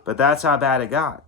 but that's how bad it got.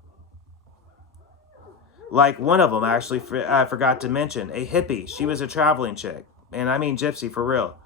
Like one of them, actually, I forgot to mention, a hippie. She was a traveling chick. And I mean gypsy for real.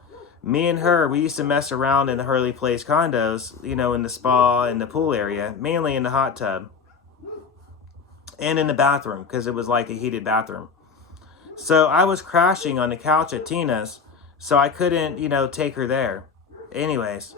Me and her, we used to mess around in the Hurley Place condos, in the spa and the pool area, mainly in the hot tub. And in the bathroom, because it was like a heated bathroom. So I was crashing on the couch at Tina's, so I couldn't, take her there. Anyways,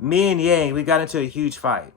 me and Yang, we got into a huge fight.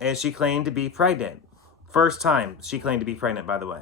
And she claimed to be pregnant. First time she claimed to be pregnant, by the way.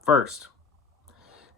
First.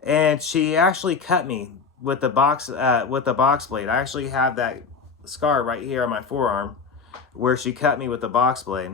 And she actually cut me with the box blade. I actually have that scar right here on my forearm where she cut me with the box blade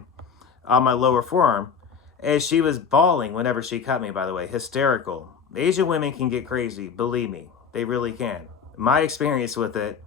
on my lower forearm. And she was bawling whenever she cut me, by the way. Hysterical. Asian women can get crazy. Believe me. They really can. My experience with it,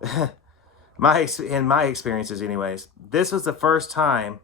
in my experiences anyways, this was the first time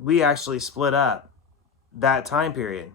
we actually split up that time period.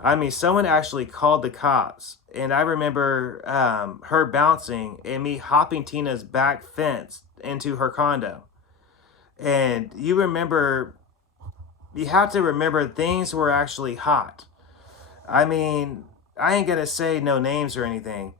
I mean, someone actually called the cops, and I remember her bouncing and me hopping Tina's back fence into her condo. And you have to remember things were actually hot. I mean, I ain't gonna say no names or anything,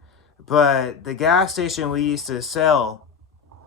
but the gas station we used to sell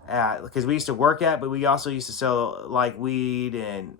at, because we used to work at, but we also used to sell like weed and,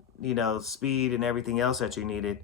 speed and everything else that you needed.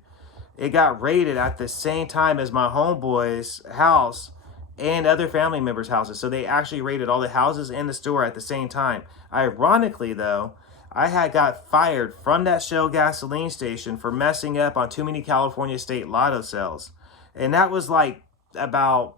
It got raided at the same time as my homeboy's house and other family members' houses. So they actually raided all the houses and the store at the same time. Ironically, though, I had got fired from that Shell gasoline station for messing up on too many California state lotto sales. And that was like about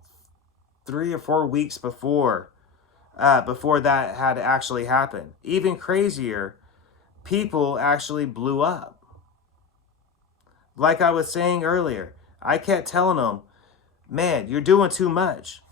3 or 4 weeks before that had actually happened. Even crazier, people actually blew up. Like I was saying earlier, I kept telling them, man, you're doing too much.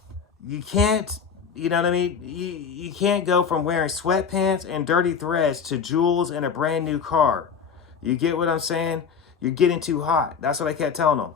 You can't, you know what I mean? You can't go from wearing sweatpants and dirty threads to jewels and a brand new car. You get what I'm saying? You're getting too hot. That's what I kept telling them.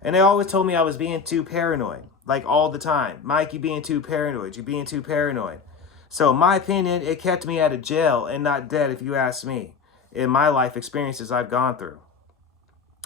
And they always told me I was being too paranoid, like all the time. Mike, you're being too paranoid. You're being too paranoid. So in my opinion, it kept me out of jail and not dead, if you ask me, in my life experiences I've gone through.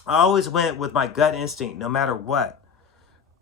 I always went with my gut instinct, no matter what.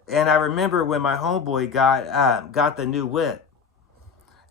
And I remember when my homeboy got the new whip,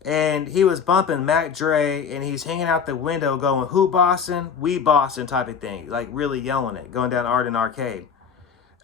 and he was bumping Mac Dre, and he's hanging out the window going, "Who bossin'? We bossin'" type of thing, like really yelling it, going down Arden Arcade.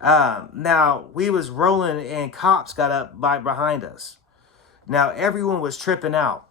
Now we was rolling, and cops got up behind us. Now everyone was tripping out.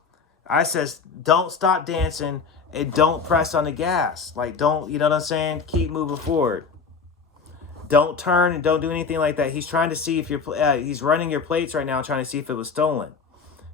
I says, "Don't stop dancing and don't press on the gas. Like, don't, you know what I'm saying? Keep moving forward. Don't turn and don't do anything like that." He's trying to see if he's running your plates right now, trying to see if it was stolen.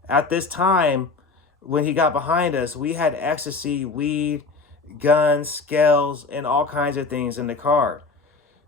At this time, when he got behind us, we had ecstasy, weed, guns, scales, and all kinds of things in the car.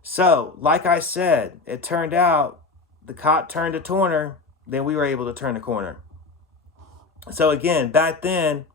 So, like I said, it turned out the cop turned a corner, then we were able to turn the corner. So again, back then,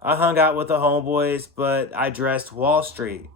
I hung out with the homeboys, but I dressed Wall Street.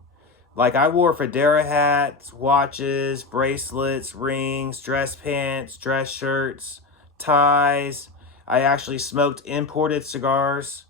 Like, I wore fedora hats, watches, bracelets, rings, dress pants, dress shirts, ties. I actually smoked imported cigars.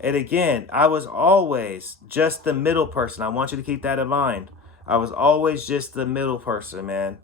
And again, I was always just the middle person. I want you to keep that in mind. I was always just the middle person, man.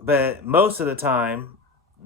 But most of the time,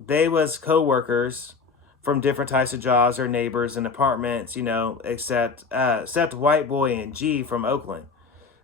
they was co-workers from different types of jobs or neighbors in apartments, except White Boy and G from Oakland.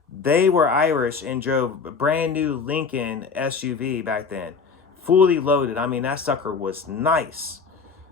They were Irish and drove a brand new Lincoln SUV back then, fully loaded. I mean, that sucker was nice.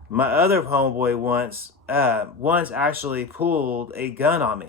My other homeboy once actually pulled a gun on me.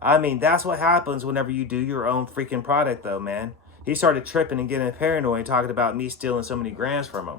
I mean, that's what happens whenever you do your own freaking product, though, man. He started tripping and getting paranoid, talking about me stealing so many grams from him.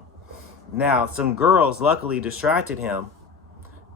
Now, some girls luckily distracted him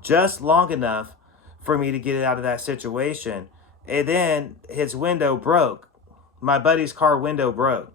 just long enough for me to get it out of that situation. And then his window broke. My buddy's car window broke.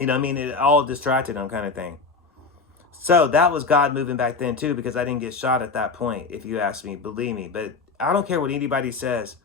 It all distracted him, kind of thing. So that was God moving back then too, because I didn't get shot at that point, if you ask me, believe me. But I don't care what anybody says.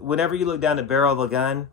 Whenever you look down the barrel of a gun,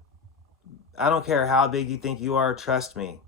I don't care how big you think you are, trust me.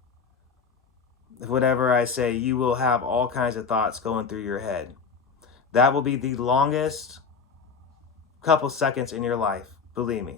Whatever I say, you will have all kinds of thoughts going through your head. That will be the longest couple seconds in your life, believe me.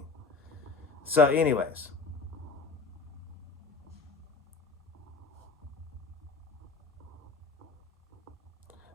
So anyways,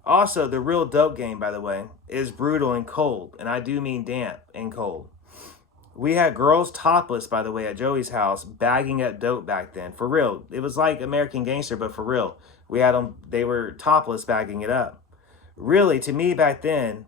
also the real dope game, by the way, is brutal and cold, and I do mean damp and cold. We had girls topless, by the way, at Joey's house, bagging up dope back then. For real. It was like American Gangster, but for real. We had them, they were topless bagging it up. Really, to me back then,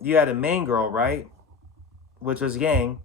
you had a main girl, right? Which was Yang.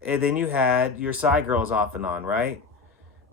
And then you had your side girls off and on, right?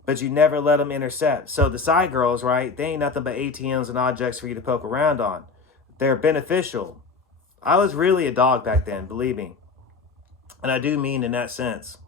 But you never let them intercept. So the side girls, right, they ain't nothing but ATMs and objects for you to poke around on. They're beneficial. I was really a dog back then, believe me. And I do mean in that sense.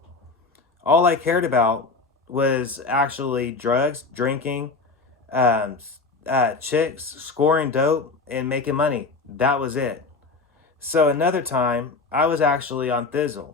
All I cared about was actually drugs, drinking, chicks, scoring dope, and making money. That was it. So another time, I was actually on Thizzle,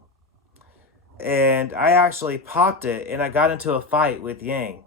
and I actually popped it, and I got into a fight with Yang.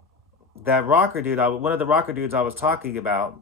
That rocker dude, one of the rocker dudes I was talking about,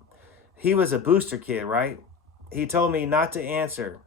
he was a booster kid, right? He told me not to answer,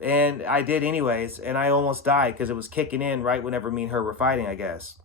and I did anyways, and I almost died because it was kicking in right whenever me and her were fighting, I guess.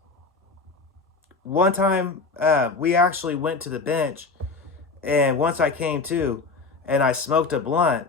One time, we actually went to the bench, and once I came to, and I smoked a blunt,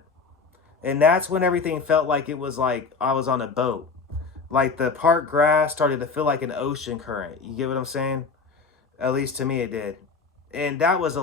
and that's when everything felt like it was like I was on a boat. Like the park grass started to feel like an ocean current. You get what I'm saying? At least to me it did. And that was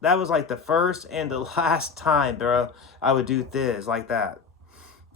that was like the first and the last time, bro, I would do this like that.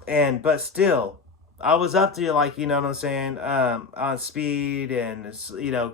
But still, I was up to, like, you know what I'm saying, on speed and,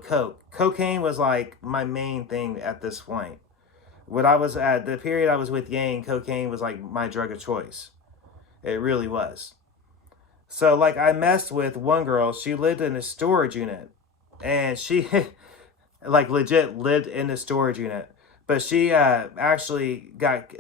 coke. Cocaine was like my main thing at this point. When I was at the period I was with Yang, cocaine was like my drug of choice. It really was. So, like, I messed with one girl. She lived in a storage unit, and she like legit lived in the storage unit. But she actually got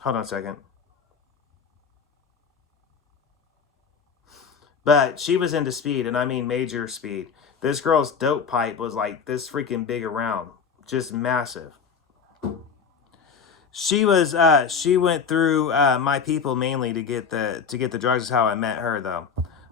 hold on a second. But she was into speed, and I mean major speed. This girl's dope pipe was like this freaking big around, just massive. She went through my people mainly to get the drugs. Is how I met her, though.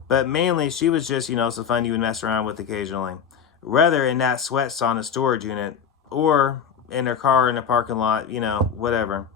But mainly she was just, some fun you would mess around with occasionally, whether in that sweat sauna storage unit or in her car in the parking lot, whatever.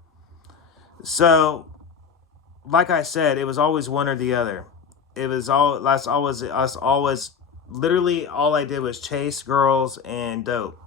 So, like I said, it was always one or the other. That's always us. Always, literally, all I did was chase girls and dope.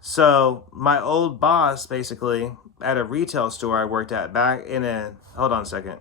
So my old boss, basically, at a retail store I worked at back in a, hold on a second.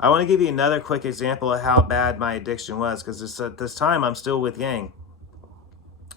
I want to give you another quick example of how bad my addiction was, because at this time I'm still with Yang.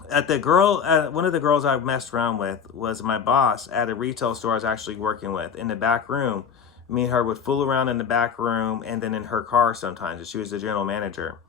One of the girls I messed around with was my boss at a retail store I was actually working with. In the back room, me and her would fool around in the back room, and then in her car sometimes. She was the general manager.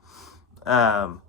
And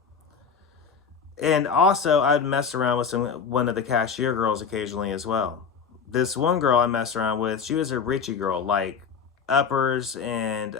also, I'd mess around with one of the cashier girls occasionally as well. This one girl I messed around with, she was a Richie girl, like uppers, and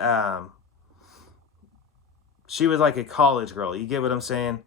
she was like a college girl. You get what I'm saying?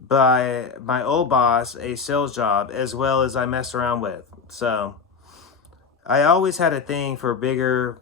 By my old boss, a sales job, as well as I messed around with. So I always had a thing for bigger,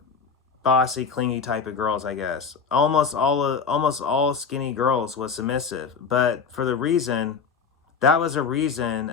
bossy, clingy type of girls, I guess. Almost all skinny girls was submissive, but for the reason that was a reason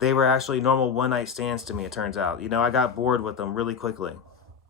they were actually normal one night stands to me. It turns out, I got bored with them really quickly.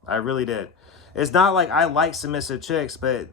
I really did. It's not like I like submissive chicks, but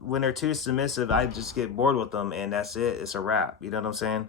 when they're too submissive, I just get bored with them, and that's it. It's a wrap. You know what I'm saying?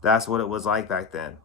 That's what it was like back then.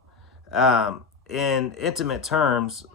In intimate terms,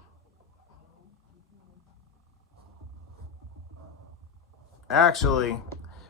actually,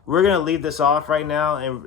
we're going to leave this off right now, and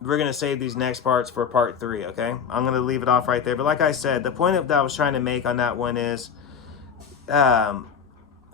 we're going to save these next parts for part 3, okay? I'm going to leave it off right there. But like I said, the point that I was trying to make on that one is,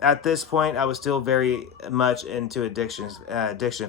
at this point, I was still very much into addiction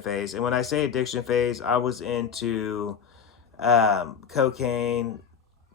phase. And when I say addiction phase, I was into cocaine,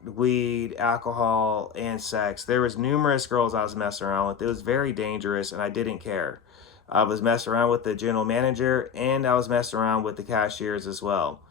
weed, alcohol, and sex. There was numerous girls I was messing around with. It was very dangerous, and I didn't care. I was messing around with the general manager, and I was messing around with the cashiers as well.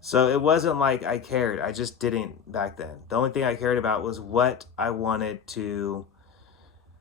So it wasn't like I cared. I just didn't back then. The only thing I cared about was what I wanted to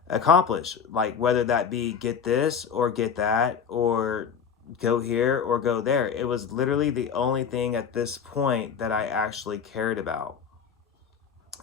accomplish. Like, whether that be get this or get that, or go here or go there. It was literally the only thing at this point that I actually cared about.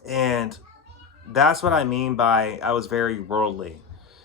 And that's what I mean by I was very worldly.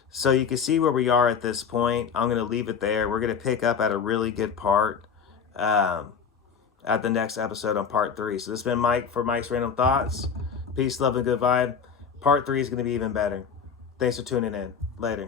So you can see where we are at this point. I'm going to leave it there. We're going to pick up at a really good part at the next episode on part 3. So this has been Mike for Mike's Random Thoughts. Peace, love, and good vibe. Part 3 is going to be even better. Thanks for tuning in. Later.